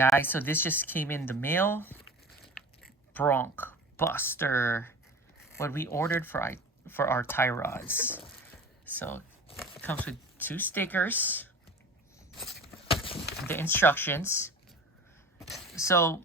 guys, so this just came in the mail. Bronco Buster, what we ordered for our tie rods. So it comes with 2 stickers, the instructions. So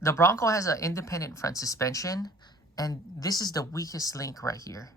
the Bronco has an independent front suspension, and this is the weakest link right here.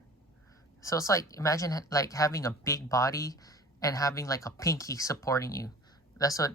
So it's like, imagine like having a big body and having like a pinky supporting you. That's what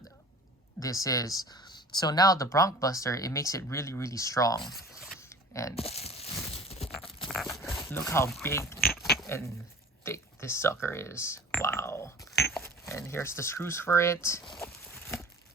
this is. So now the Bronco Buster, it makes it really, really strong. And look how big and thick this sucker is. Wow. And here's the screws for it.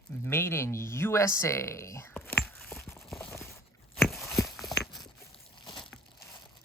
Made in USA.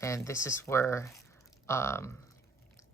And this is where,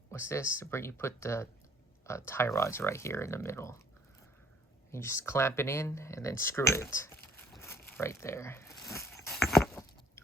what's this? Where you put the tie rods right here in the middle. You just clamp it in and then screw it right there.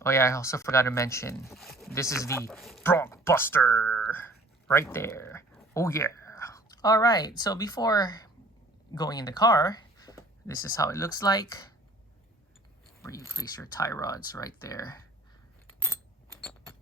Oh yeah, I also forgot to mention, this is the Bronco Buster right there. Oh yeah. All right, so before going in the car, this is how it looks like. Where you place your tie rods right there.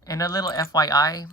And a little FYI,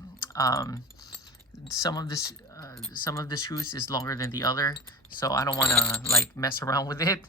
some of the screws is longer than the other, so I don't want to like mess around with it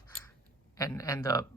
and end up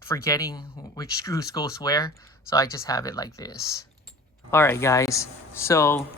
forgetting which screws goes where. So I just have it like this. All right, guys. So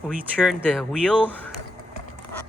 we turned the wheel,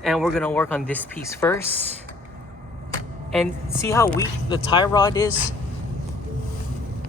and we're gonna work on this piece first. And see how weak the tie rod is?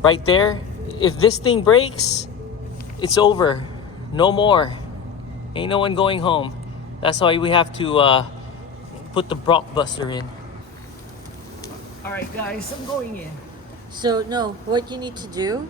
Right there. If this thing breaks, it's over. No more. Ain't no one going home. That's why we have to put the Bronco Buster in. All right, guys, I'm going in. So no, what you need to do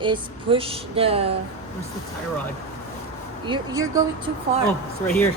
is push the. Where's the tie rod? You're going too far. Oh, it's right here.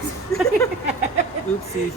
Oopsie.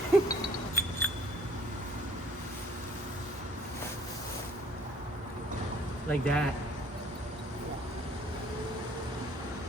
Like that.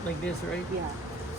Like this, right? Yeah.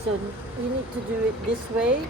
So you need to do it this way,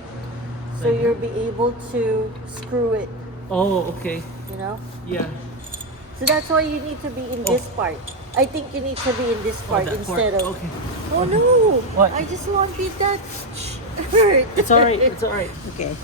so you'll be able to screw it. Oh, okay. You know. Yeah. So that's why you need to be in this part. I think you need to be in this part instead of. Okay. Oh no! What? I just want you that hurt. It's all right. It's all right. Okay.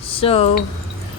So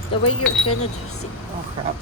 the way you're gonna do. See, Oh crap.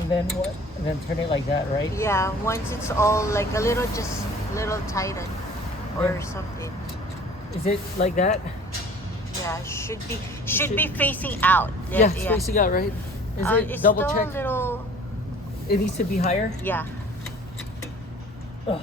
And then what? And then turn it like that, right? yeah, once it's all like a little, just little tightened or something. Is it like that? Yeah, should be facing out. Yeah, it's facing out, right? Is it it's double still check? a little. It needs to be higher? Yeah. Ugh.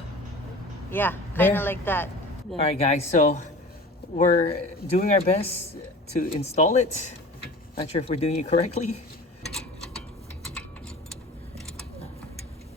Yeah, kind There? of like that. All right, guys, so we're doing our best to install it. Not sure if we're doing it correctly.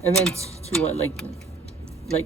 And then to what, like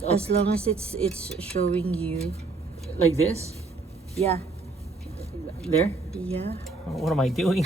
up, As long as it's showing you. like this? Yeah. There? Yeah. What am I doing?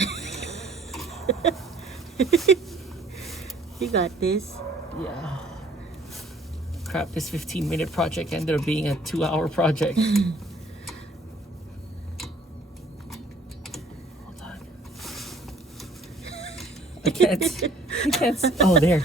You got this. Yeah. Crap, this 15-minute project ended up being a 2-hour project. Hold on. I can't. Oh, there.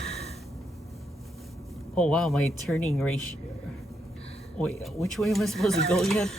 Oh, wow, my turning ratio. Wait, which way am I supposed to go yet?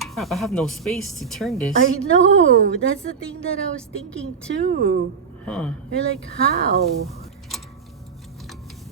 Crap, I have no space to turn this. I know. That's the thing that I was thinking too. Huh. You're like, how?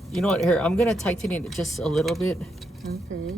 You know what, here, I'm gonna tighten it just a little bit. Okay.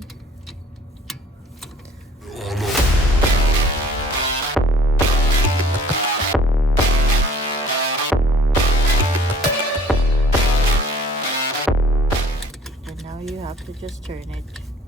And now you have to just turn it.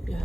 Yeah.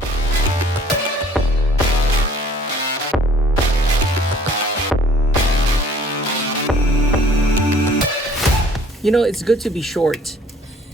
You know, it's good to be short.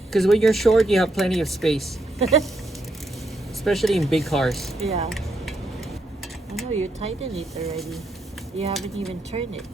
Because when you're short, you have plenty of space. Especially in big cars. Yeah. I know, you tightened it already. You haven't even turned it.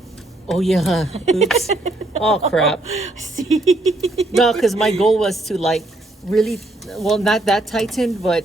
Oh, yeah. Oops. Oh, crap. See? No, because my goal was to, like, really, well, not that tightened, but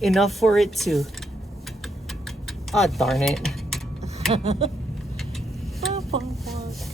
enough for it to. Ah, darn it.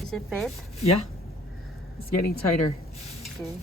Does it fit? Yeah, it's getting tighter. Okay.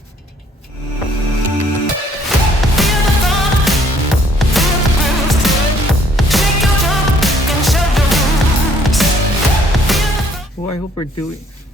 Oh, I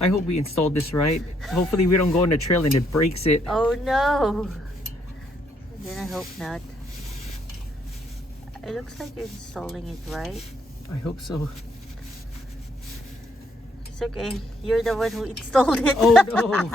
hope we installed this right. Hopefully we don't go on the trail and it breaks it. Oh no. Then I hope not. It looks like you're installing it right. I hope so. It's okay. You're the one who installed it. Oh no.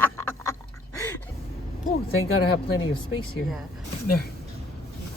Oh, thank God I have plenty of space here. Yeah. There.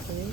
Okay.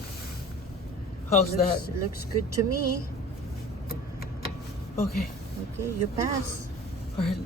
How's that? Looks good to me. Okay. Okay, you pass. All right.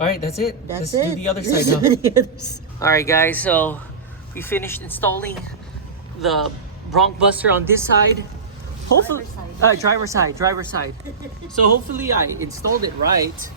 All right, that's it. That's Let's it. do the other side now. All right, guys. So we finished installing the Bronco Buster on this side. Hopefully, driver's side. So hopefully I installed it right.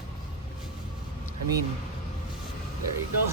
I mean, there you go.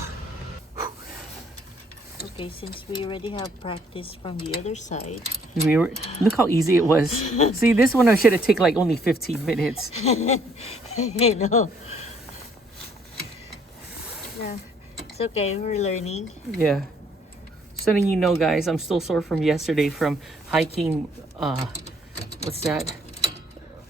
Okay, since we already have practice from the other side. Look how easy it was. See, this one I should have taken like only 15 minutes. I know. Yeah, it's okay. We're learning. Yeah. Just letting you know, guys, I'm still sore from yesterday from hiking. What's that?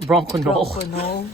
Bronco Knoll. Bronco Knoll.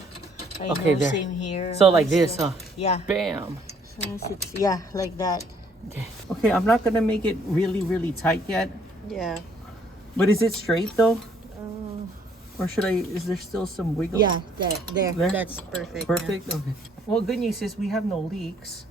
I Okay, know, there. same here. So like this, huh? Yeah. Bam. So it's, yeah, like that. Okay. Okay, I'm not gonna make it really tight yet. Yeah. But is it straight though? Or should I? Is there still some wiggle? Yeah, there. There? That's perfect. Perfect. Okay. Well, good news is we have no leaks.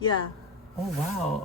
Yeah. Oh wow,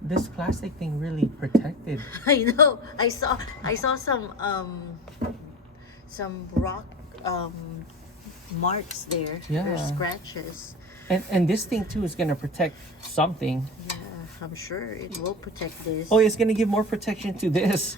this plastic thing really protected. I know. I saw some rock marks there. Yeah. Or scratches. And this thing too is gonna protect something. Yeah, I'm sure it will protect this. Oh, it's gonna give more protection to this.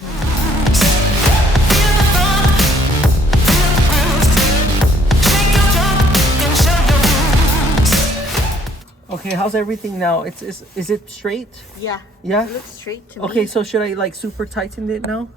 Okay, how's everything now? Is it straight? Yeah. Yeah? It looks straight to me. Okay, so should I like super tighten it now?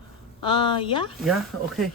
Yeah. Yeah, okay.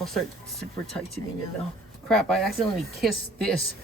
I'll start super tightening it now. Crap, I accidentally kissed this.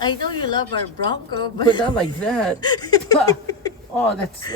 I know you love our Bronco, But but not like that. Oh, that's...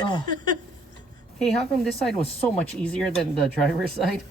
Oh. Hey, how come this side was so much easier than the driver's side?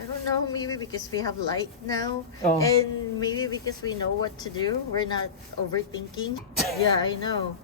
I don't know, maybe because we have light now. Oh. And maybe because we know what to do. We're not overthinking. Yeah, I know.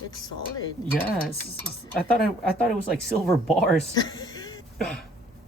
It's solid. Yeah, I thought it was like silver bars.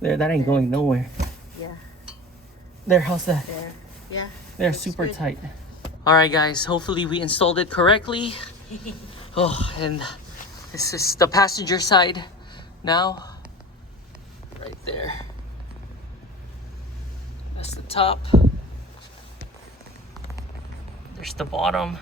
There, that ain't going nowhere. Yeah. There, how's that? There. Yeah. They're looks super good. tight. All right, guys. Hopefully we installed it correctly. Oh, and this is the passenger side now. Right there. That's the top. There's the bottom.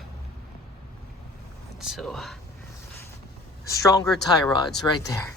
So, stronger tie rods right there.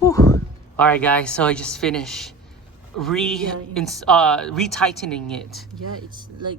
Whew. All right, guys. So I just finished retightening it. Yeah, it's like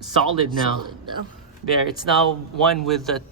Solid now. solid now. There, it's now one with the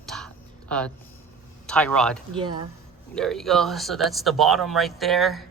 tie rod. Yeah. There you go. So that's the bottom right there.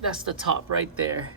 That's the top right there.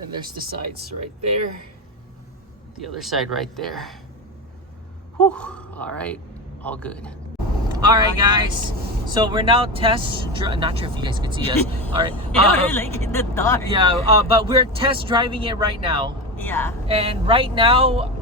And there's the sides right there. The other side right there. Whew. All right, all good. All right, guys. So we're now not sure if you guys could see us. All right. You're like in the dark. Yeah, but we're test driving it right now. Yeah. And right now,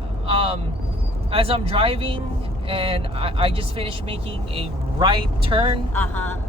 as I'm driving, and I just finished making a right turn.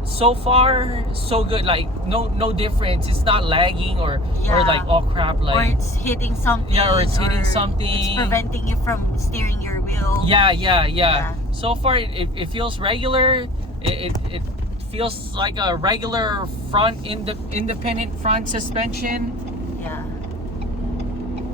So far, so good. Like no difference. It's not lagging or like, oh crap, like, or it's hitting something. Yeah, or it's hitting something. It's preventing you from steering your wheel. Yeah. So far, it feels regular. It feels like a regular front independent front suspension. Yeah.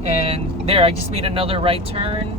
And there, I just made another right turn,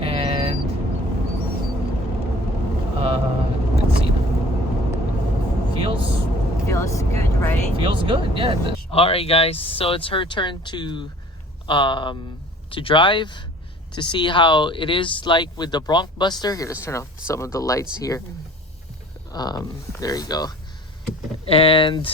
and let's see. Feels good, right? Feels good, yeah. All right, guys. So it's her turn to to drive, to see how it is like with the Bronco Buster. Here, let's turn off some of the lights here. There you go. And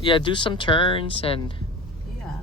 yeah, do some turns and Yeah.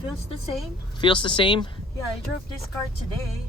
Feels the same. feels the same. Yeah, I drove this car today.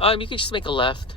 You can just make a left.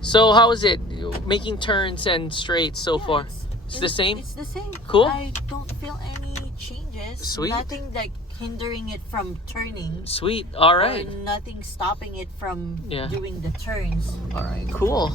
So how is it making turns and straights so far? It's the same? It's the same. Cool. I don't feel any changes. Sweet. Nothing like hindering it from turning. Sweet. All right. Or nothing stopping it from Yeah. doing the turns. All right. Cool.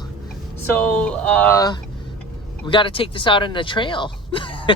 So we got to take this out on the trail. Yeah.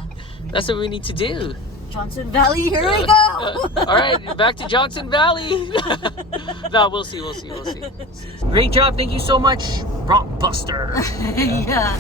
That's what we need to do. Johnson Valley, here we go! All right, back to Johnson Valley. No, we'll see. Great job. Thank you so much, Bronco Buster. Yeah.